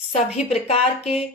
सभी प्रकार के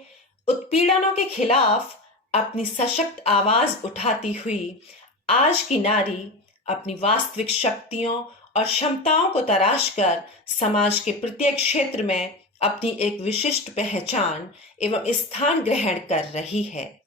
उत्पीड़नों के खिलाफ अपनी सशक्त आवाज उठाती हुई आज की नारी अपनी वास्तविक शक्तियों और क्षमताओं को तराश कर समाज के प्रत्येक क्षेत्र में अपनी एक विशिष्ट पहचान एवं स्थान ग्रहण कर रही है।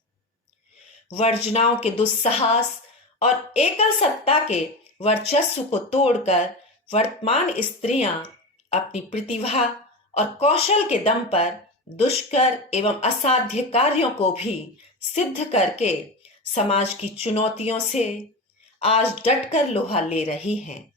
वर्जनाओं के दुस्साहस और एकल सत्ता के वर्चस्व को तोड़कर वर्तमान स्त्रियां अपनी प्रतिभा और कौशल के दम पर दुष्कर एवं असाध्य कार्यों को भी सिद्ध करके समाज की चुनौतियों से आज डटकर लोहा ले रही हैं।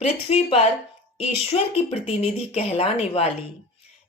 पृथ्वी पर ईश्वर की प्रतिनिधि कहलाने वाली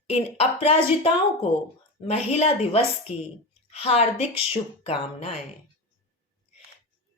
इन अपराजिताओं को महिला दिवस की हार्दिक शुभकामनाएं।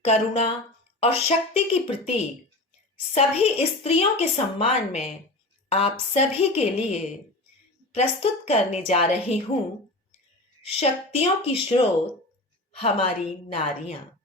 करुणा और शक्ति की प्रतीक सभी स्त्रियों के सम्मान में आप सभी के लिए प्रस्तुत करने जा रही हूं शक्तियों की स्रोत हमारी नारियां।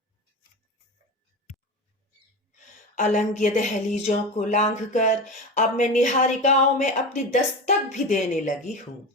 अलंघ्य दहलीजों को लांघकर अब मैं निहारिकाओं में अपनी दस्तक भी देने लगी हूं।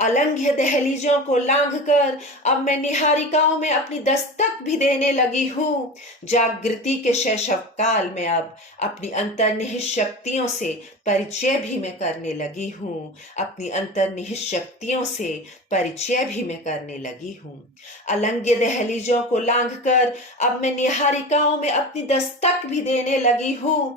अलंघ्य दहलीजों को लांघकर अब मैं निहारिकाओं में अपनी दस्तक भी देने लगी हूं। जागृति के शैशव काल में अब अपनी अंतर्निहित शक्तियों से परिचय भी मैं करने लगी हूं। अपनी अंतर्निहित शक्तियों से परिचय भी मैं करने लगी हूं। अलंघ्य दहलीजों को लांघकर अब मैं निहारिकाओं में अपनी दस्तक भी देने लगी हूं।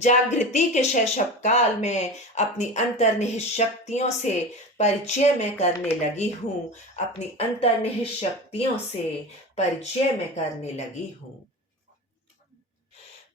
जागृति के शैशव काल में अपनी अंतर्निहित शक्तियों से परिचय में करने लगी हूं। अपनी अंतर्निहित शक्तियों से परिचय में करने लगी हूं।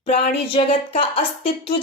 प्राणी जगत का अस्तित्व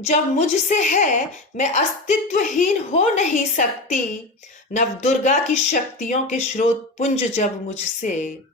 जब मुझसे है, मैं अस्तित्वहीन हो नहीं सकती। नवदुर्गा की शक्तियों के स्रोत पुंज जब मुझसे,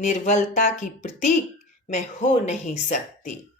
निर्बलता की प्रतीक मैं हो नहीं सकती।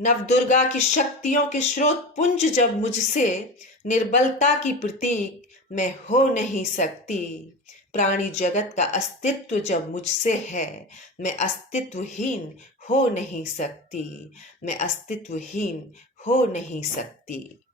नवदुर्गा की शक्तियों के स्रोत पुंज जब मुझसे, निर्बलता की प्रतीक मैं हो नहीं सकती। प्राणी जगत का अस्तित्व जब मुझसे है, मैं अस्तित्वहीन हो नहीं सकती। मैं अस्तित्वहीन हो नहीं सकती।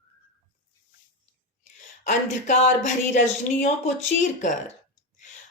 अंधकार भरी रजनियों को चीरकर,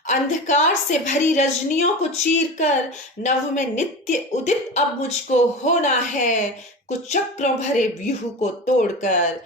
अंधकार से भरी रजनियों को चीरकर नभ में नित्य उदित अब मुझको होना है। कुचक्रों भरे व्यूह को तोड़कर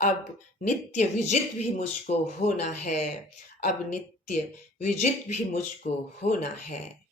अब नित्य विजित भी मुझको होना है। अब नित्य विजित भी मुझको होना है।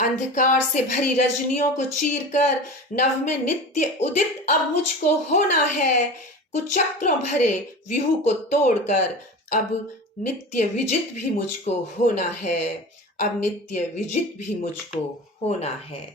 अंधकार से भरी रजनियों को चीरकर नभ में नित्य उदित अब मुझको होना है। कुचक्रों भरे व्यूह को तोड़कर अब नित्य विजित भी मुझको होना है। अब नित्य विजित भी मुझको होना है।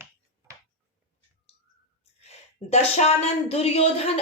दशानन दुर्योधन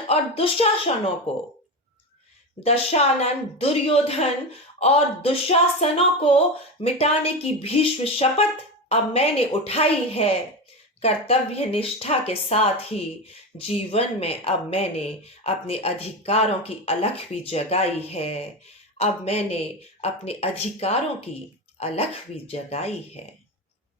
और दुशासनों को मिटाने की भीष्म शपथ अब मैंने उठाई है। कर्तव्य निष्ठा के साथ ही जीवन में अब मैंने अपने अधिकारों की अलख भी जगाई है। अब मैंने अपने अधिकारों की अलख भी जगाई है।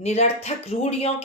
निरर्थक रूढ़ियों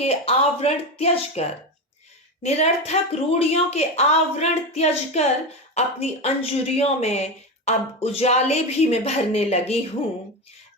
के आवरण त्यजकर अपनी अंजुरियों में अब उजाले भी मैं भरने लगी हूं।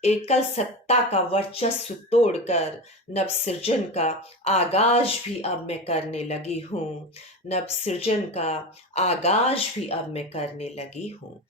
एकल सत्ता का वर्चस्व तोड़कर नव सृजन का आगाज भी अब मैं करने लगी हूं। नव सृजन का आगाज भी अब मैं करने लगी हूं।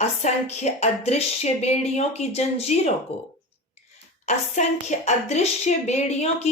असंख्य अदृश्य बेड़ियों की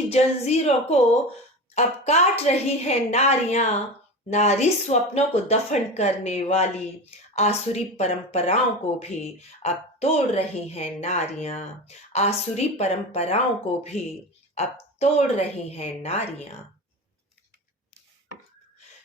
जंजीरों को अब काट रही है नारियां। नारी स्वप्नों को दफन करने वाली आसुरी परंपराओं को भी अब तोड़ रही हैं नारियां। आसुरी परंपराओं को भी अब तोड़ रही हैं नारियां।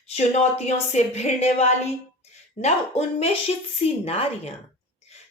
चुनौतियों से भिड़ने वाली नव उन्मेषित सी नारियां,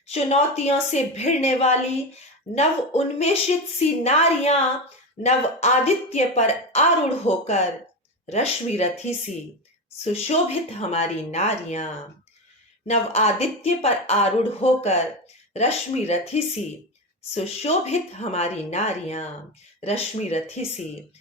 चुनौतियों से भिड़ने वाली नव उन्मेषित सी नारियां, नव आदित्य पर आरूढ़ होकर रश्मि रथी सी सुशोभित हमारी नारियां। नव आदित्य पर आरूढ़ होकर रश्मि रथी सी सुशोभित हमारी नारियां। रश्मि रथी सी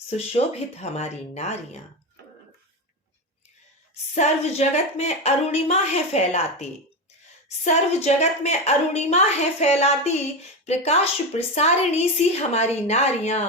सुशोभित हमारी नारियां। सर्व जगत में अरुणिमा है फैलाती, सर्व जगत में अरुणिमा है फैलाती, प्रकाश प्रसारिणी सी हमारी नारियां।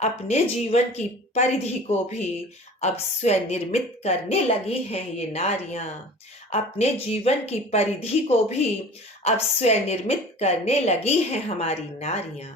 अपने जीवन की परिधि को भी अब स्वयं निर्मित करने लगी हैं ये नारियां। अपने जीवन की परिधि को भी अब स्वयं निर्मित करने लगी हैं हमारी नारियां।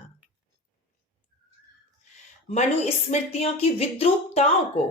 मनुस्मृतियों की विद्रूपताओं को,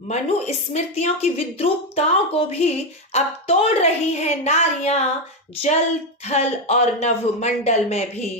मनुस्मृतियों की विद्रूपताओं को भी अब तोड़ रही हैं नारियां। जल थल और नभमंडल में भी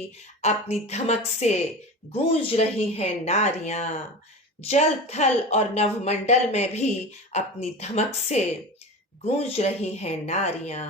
अपनी धमक से गूंज रही हैं नारियां। जल थल और नभमंडल में भी अपनी धमक से गूंज रही हैं नारियां,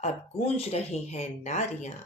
अब गूंज रही हैं नारियां।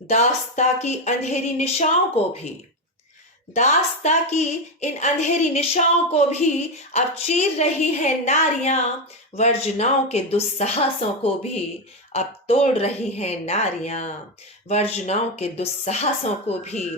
दास्ता की अंधेरी निशाओं को भी, दास्ता की इन अंधेरी निशाओं को भी अब चीर रही है नारियां। वर्जनाओं के दुस्साहसों को भी अब तोड़ रही हैं नारियां। वर्जनाओं के दुस्साहसों को भी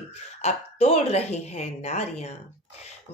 अब तोड़ रही हैं नारियां।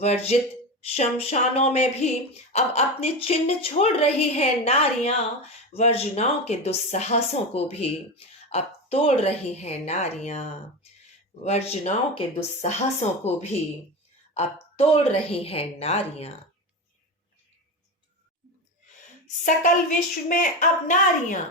वर्जित शमशानों में भी अब अपने चिन्ह छोड़ रही हैं नारियां। वर्जनाओं के दुस्साहसों को भी अब तोड़ रही हैं नारियां। वर्जनाओं के दुस्साहसों को भी अब तोड़ रही हैं नारियां। सकल विश्व में अब नारियां,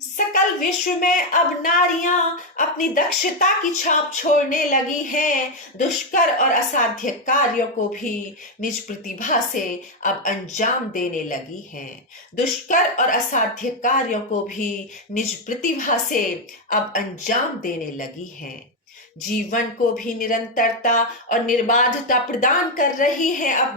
सकल विश्व में अब नारियां अपनी दक्षता की छाप छोड़ने लगी हैं। दुष्कर और असाध्य कार्यों को भी निज प्रतिभा से अब अंजाम देने लगी हैं। दुष्कर और असाध्य कार्यों को भी निज प्रतिभा से अब अंजाम देने लगी हैं। जीवन को भी निरंतरता और निर्बाधता प्रदान कर रही हैं अब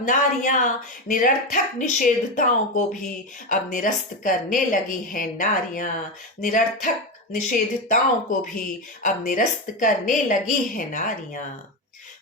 नारियां। निरर्थक निषेधताओं को भी अब निरस्त करने लगी हैं नारियां। निरर्थक निषेधताओं को भी अब निरस्त करने लगी हैं नारियां।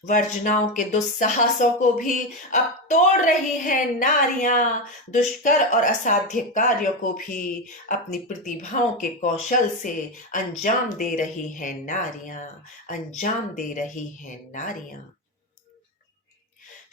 वर्जनाओं के दुस्साहसों को भी अब तोड़ रही हैं नारियां। दुष्कर और असाध्य कार्यों को भी अपनी प्रतिभाओं के कौशल से अंजाम दे रही हैं नारियां, अंजाम दे रही हैं नारियां।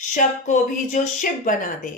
शव को भी जो शिव बना दे,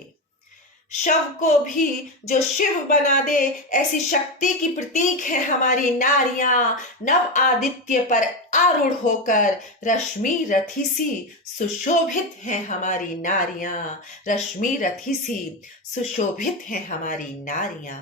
शव को भी जो शिव बना दे, ऐसी शक्ति की प्रतीक है हमारी नारियां। नव आदित्य पर आरूढ़ होकर रश्मि रथी सी सुशोभित हैं हमारी नारियां। रश्मि रथी सी सुशोभित हैं हमारी नारियां।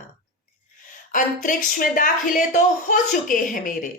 अंतरिक्ष में दाखिले तो हो चुके हैं मेरे,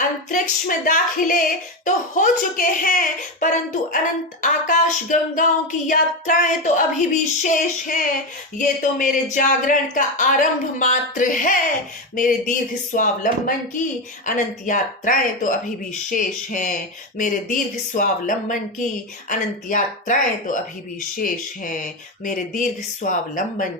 अंतरिक्ष में दाखिले तो हो चुके हैं, परंतु अनंत आकाश गंगाओं की यात्राएं तो अभी भी शेष हैं। ये तो मेरे जागरण का आरंभ मात्र है। मेरे दीर्घ स्वावलंबन की अनंत यात्राएं तो अभी भी शेष हैं। मेरे दीर्घ स्वावलंबन की अनंत यात्राएं तो अभी भी शेष हैं। मेरे दीर्घ स्वावलंबन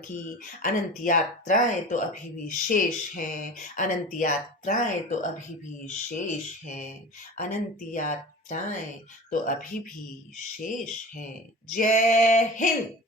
की अनंत यात्राएं तो अभी भी शेष हैं। अनंत यात्राएं तो अभी भी शेष हैं। अनंत यात्राएं तो अभी भी शेष हैं। जय हिंद।